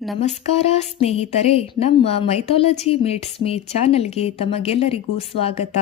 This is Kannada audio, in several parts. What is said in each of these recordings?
ನಮಸ್ಕಾರ ಸ್ನೇಹಿತರೆ, ನಮ್ಮ ಮೈಥಾಲಜಿ ಮೀಟ್ಸ್ ಮೀ ಚಾನಲ್ಗೆ ತಮಗೆಲ್ಲರಿಗೂ ಸ್ವಾಗತ.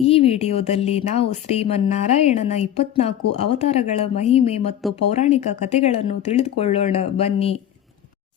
ಈ ವಿಡಿಯೋದಲ್ಲಿ ನಾವು ಶ್ರೀಮನ್ನಾರಾಯಣನ 24 ಅವತಾರಗಳ ಮಹಿಮೆ ಮತ್ತು ಪೌರಾಣಿಕ ಕಥೆಗಳನ್ನು ತಿಳಿದುಕೊಳ್ಳೋಣ ಬನ್ನಿ.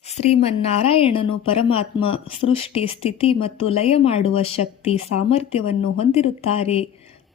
ಶ್ರೀಮನ್ನಾರಾಯಣನು ಪರಮಾತ್ಮ. ಸೃಷ್ಟಿ, ಸ್ಥಿತಿ ಮತ್ತು ಲಯ ಮಾಡುವ ಶಕ್ತಿ, ಸಾಮರ್ಥ್ಯವನ್ನು ಹೊಂದಿರುತ್ತಾರೆ.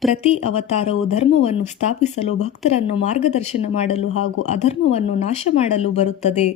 ಪ್ರತಿ ಅವತಾರವು ಧರ್ಮವನ್ನು ಸ್ಥಾಪಿಸಲು, ಭಕ್ತರನ್ನು ಮಾರ್ಗದರ್ಶನ ಮಾಡಲು ಹಾಗೂ ಅಧರ್ಮವನ್ನು ನಾಶ ಮಾಡಲು ಬರುತ್ತದೆ.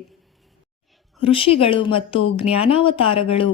ಋಷಿಗಳು ಮತ್ತು ಜ್ಞಾನಾವತಾರಗಳು.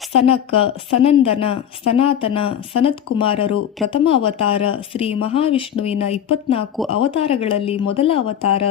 ಸನಕ, ಸನಂದನ, ಸನಾತನ, ಸನತ್ಕುಮಾರರು ಪ್ರಥಮ ಅವತಾರ. ಶ್ರೀ ಮಹಾವಿಷ್ಣುವಿನ 24 ಅವತಾರಗಳಲ್ಲಿ ಮೊದಲ ಅವತಾರ.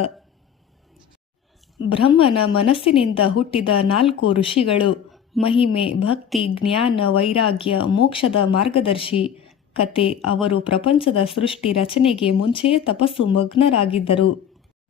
ಬ್ರಹ್ಮನ ಮನಸ್ಸಿನಿಂದ ಹುಟ್ಟಿದ 4 ಋಷಿಗಳು. ಮಹಿಮೆ, ಭಕ್ತಿ, ಜ್ಞಾನ, ವೈರಾಗ್ಯ, ಮೋಕ್ಷದ ಮಾರ್ಗದರ್ಶಿ. ಕತೆ: ಅವರು ಪ್ರಪಂಚದ ಸೃಷ್ಟಿ ರಚನೆಗೆ ಮುಂಚೆಯೇ ತಪಸ್ಸು ಮಗ್ನರಾಗಿದ್ದರು.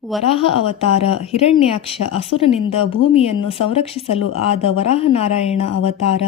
ವರಾಹ ಅವತಾರ. ಹಿರಣ್ಯಾಕ್ಷ ಅಸುರನಿಂದ ಭೂಮಿಯನ್ನು ಸಂರಕ್ಷಿಸಲು ಆದ ವರಾಹನಾರಾಯಣ ಅವತಾರ.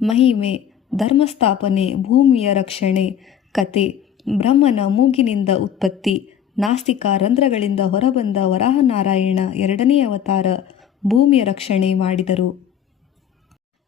ಮಹಿಮೆ: ಧರ್ಮಸ್ಥಾಪನೆ, ಭೂಮಿಯ ರಕ್ಷಣೆ. ಕತೆ: ಬ್ರಹ್ಮನ ಮೂಗಿನಿಂದ ಉತ್ಪತ್ತಿ, ನಾಸಿಕಾ ರಂಧ್ರಗಳಿಂದ ಹೊರಬಂದ ವರಾಹನಾರಾಯಣ 2ನೇ ಅವತಾರ. ಭೂಮಿಯ ರಕ್ಷಣೆ ಮಾಡಿದರು.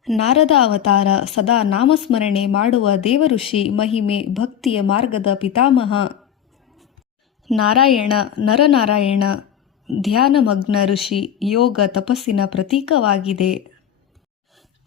ನಾರದ ಅವತಾರ. ಸದಾ ನಾಮಸ್ಮರಣೆ ಮಾಡುವ ದೇವಋಷಿ. ಮಹಿಮೆ: ಭಕ್ತಿಯ ಮಾರ್ಗದ ಪಿತಾಮಹ. ನಾರಾಯಣ, ನರನಾರಾಯಣ, ಧ್ಯಾನಮಗ್ನ ಋಷಿ, ಯೋಗ ತಪಸ್ಸಿನ ಪ್ರತೀಕವಾಗಿದೆ.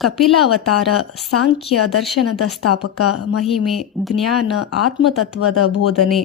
ಕಪಿಲ ಅವತಾರ. ಸಾಂಖ್ಯ ದರ್ಶನದ ಸ್ಥಾಪಕ. ಮಹಿಮೆ: ಜ್ಞಾನ, ಆತ್ಮತತ್ವದ ಬೋಧನೆ.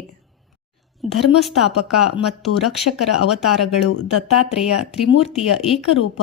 ಧರ್ಮಸ್ಥಾಪಕ ಮತ್ತು ರಕ್ಷಕರ ಅವತಾರಗಳು. ದತ್ತಾತ್ರೇಯ, ತ್ರಿಮೂರ್ತಿಯ ಏಕರೂಪ,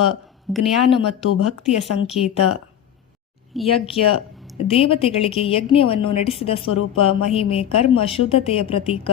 ಜ್ಞಾನ ಮತ್ತು ಭಕ್ತಿಯ ಸಂಕೇತ. ಯಜ್ಞ, ದೇವತೆಗಳಿಗೆ ಯಜ್ಞವನ್ನು ನಡೆಸಿದ ಸ್ವರೂಪ. ಮಹಿಮೆ: ಕರ್ಮ ಶುದ್ಧತೆಯ ಪ್ರತೀಕ.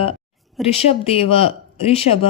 ಋಷಭದೇವ, ಋಷಭ,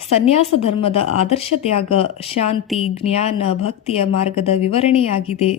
ಸನ್ಯಾಸ ಧರ್ಮದ ಆದರ್ಶ ತ್ಯಾಗ. ಶಾಂತಿ, ಜ್ಞಾನ, ಭಕ್ತಿಯ ಮಾರ್ಗದ ವಿವರಣೆಯಾಗಿದೆ.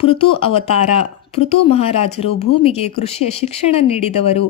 ಪೃಥು ಅವತಾರ. ಪೃಥು ಮಹಾರಾಜರು ಭೂಮಿಗೆ ಕೃಷಿಯ ಶಿಕ್ಷಣ ನೀಡಿದವರು.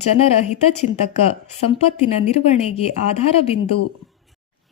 ಜನರ ಹಿತಚಿಂತಕ, ಸಂಪತ್ತಿನ ನಿರ್ವಹಣೆಗೆ ಆಧಾರ ಬಿಂದು.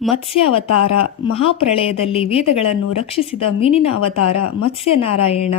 ಮತ್ಸ್ಯ ಅವತಾರ. ಮಹಾಪ್ರಳಯದಲ್ಲಿ ವೇದಗಳನ್ನು ರಕ್ಷಿಸಿದ ಮೀನಿನ ಅವತಾರ. ಮತ್ಸ್ಯನಾರಾಯಣ.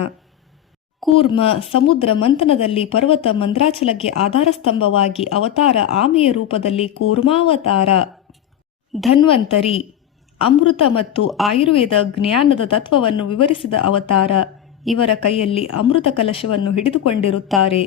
ಕೂರ್ಮ. ಸಮುದ್ರ ಮಂಥನದಲ್ಲಿ ಪರ್ವತ ಮಂದ್ರಾಚಲಕ್ಕೆ ಆಧಾರ ಸ್ತಂಭವಾಗಿ ಅವತಾರ. ಆಮೆಯ ರೂಪದಲ್ಲಿ ಕೂರ್ಮಾವತಾರ. ಧನ್ವಂತರಿ. ಅಮೃತ ಮತ್ತು ಆಯುರ್ವೇದ ಜ್ಞಾನದ ತತ್ವವನ್ನು ವಿವರಿಸಿದ ಅವತಾರ. ಇವರ ಕೈಯಲ್ಲಿ ಅಮೃತ ಕಲಶವನ್ನು ಹಿಡಿದುಕೊಂಡಿರುತ್ತಾರೆ.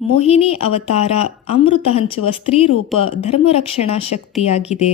ಮೋಹಿನಿ ಅವತಾರ. ಅಮೃತ ಹಂಚುವ ಸ್ತ್ರೀ ರೂಪ, ಧರ್ಮರಕ್ಷಣಾ ಶಕ್ತಿಯಾಗಿದೆ.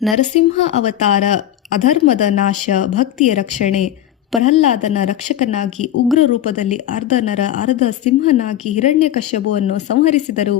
ನರಸಿಂಹ ಅವತಾರ. ಅಧರ್ಮದ ನಾಶ, ಭಕ್ತಿಯ ರಕ್ಷಣೆ. ಪ್ರಹ್ಲಾದನ ರಕ್ಷಕನಾಗಿ ಉಗ್ರ ರೂಪದಲ್ಲಿ ಅರ್ಧ ನರ ಅರ್ಧ ಸಿಂಹನಾಗಿ ಹಿರಣ್ಯಕಶ್ಯಪುವನ್ನು ಸಂಹರಿಸಿದರು.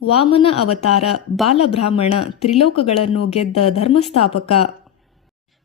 ವಾಮನ ಅವತಾರ. ಬಾಲಬ್ರಾಹ್ಮಣ. ತ್ರಿಲೋಕಗಳನ್ನು ಗೆದ್ದ ಧರ್ಮಸ್ಥಾಪಕ.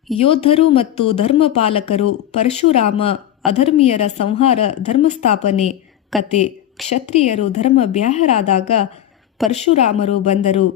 ಯೋಧರು ಮತ್ತು ಧರ್ಮಪಾಲಕರು. ಪರಶುರಾಮ. ಅಧರ್ಮೀಯರ ಸಂಹಾರ, ಧರ್ಮಸ್ಥಾಪನೆ. ಕತೆ: ಕ್ಷತ್ರಿಯರು ಧರ್ಮಬ್ಯಾಹರಾದಾಗ ಪರಶುರಾಮರು ಬಂದರು.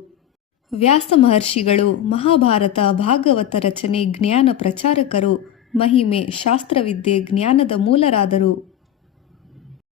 ವ್ಯಾಸ ಮಹರ್ಷಿಗಳು. ಮಹಾಭಾರತ, ಭಾಗವತ ರಚನೆ, ಜ್ಞಾನ ಪ್ರಚಾರಕರು. ಮಹಿಮೆ: ಶಾಸ್ತ್ರವಿದ್ಯೆ, ಜ್ಞಾನದ ಮೂಲರಾದರು.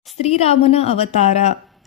ಶ್ರೀರಾಮನ ಅವತಾರ.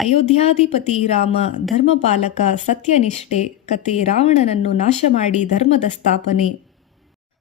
ಅಯೋಧ್ಯಾಧಿಪತಿ ರಾಮ. ಧರ್ಮಪಾಲಕ, ಸತ್ಯನಿಷ್ಠೆ. ಕತೆ: ರಾವಣನನ್ನು ನಾಶ ಮಾಡಿ ಧರ್ಮದ ಸ್ಥಾಪನೆ.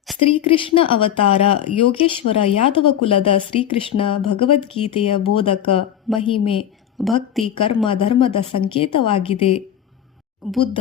ಶ್ರೀಕೃಷ್ಣ ಅವತಾರ. ಯೋಗೇಶ್ವರ ಯಾದವ ಕುಲದ ಶ್ರೀಕೃಷ್ಣ, ಭಗವದ್ಗೀತೆಯ ಬೋಧಕ. ಮಹಿಮೆ: ಭಕ್ತಿ, ಕರ್ಮ, ಧರ್ಮದ ಸಂಕೇತವಾಗಿದೆ. ಬುದ್ಧ.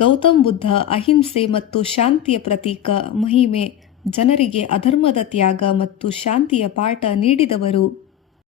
ಗೌತಮ್ ಬುದ್ಧ ಅಹಿಂಸೆ ಮತ್ತು ಶಾಂತಿಯ ಪ್ರತೀಕ. ಮಹಿಮೆ: ಜನರಿಗೆ ಅಧರ್ಮದ ತ್ಯಾಗ ಮತ್ತು ಶಾಂತಿಯ ಪಾಠ ನೀಡಿದವರು.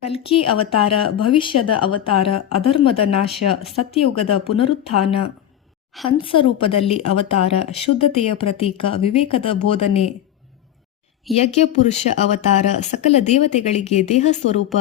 ಕಲ್ಕಿ ಅವತಾರ. ಭವಿಷ್ಯದ ಅವತಾರ. ಅಧರ್ಮದ ನಾಶ, ಸತ್ಯಯುಗದ ಪುನರುತ್ಥಾನ. ಹಂಸ ರೂಪದಲ್ಲಿ ಅವತಾರ. ಶುದ್ಧತೆಯ ಪ್ರತೀಕ, ವಿವೇಕದ ಬೋಧನೆ. ಯಜ್ಞಪುರುಷ ಅವತಾರ. ಸಕಲ ದೇವತೆಗಳಿಗೆ ದೇಹ ಸ್ವರೂಪ.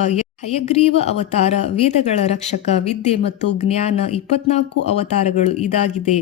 ಹಯಗ್ರೀವ ಅವತಾರ. ವೇದಗಳ ರಕ್ಷಕ, ವಿದ್ಯೆ ಮತ್ತು ಜ್ಞಾನ. 24 ಅವತಾರಗಳು ಇದಾಗಿದೆ.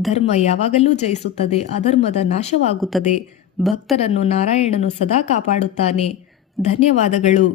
ಧರ್ಮ ಯಾವಾಗಲೂ ಜಯಿಸುತ್ತದೆ, ಅಧರ್ಮದ ನಾಶವಾಗುತ್ತದೆ. ಭಕ್ತರನ್ನು ನಾರಾಯಣನು ಸದಾ ಕಾಪಾಡುತ್ತಾನೆ. ಧನ್ಯವಾದಗಳು.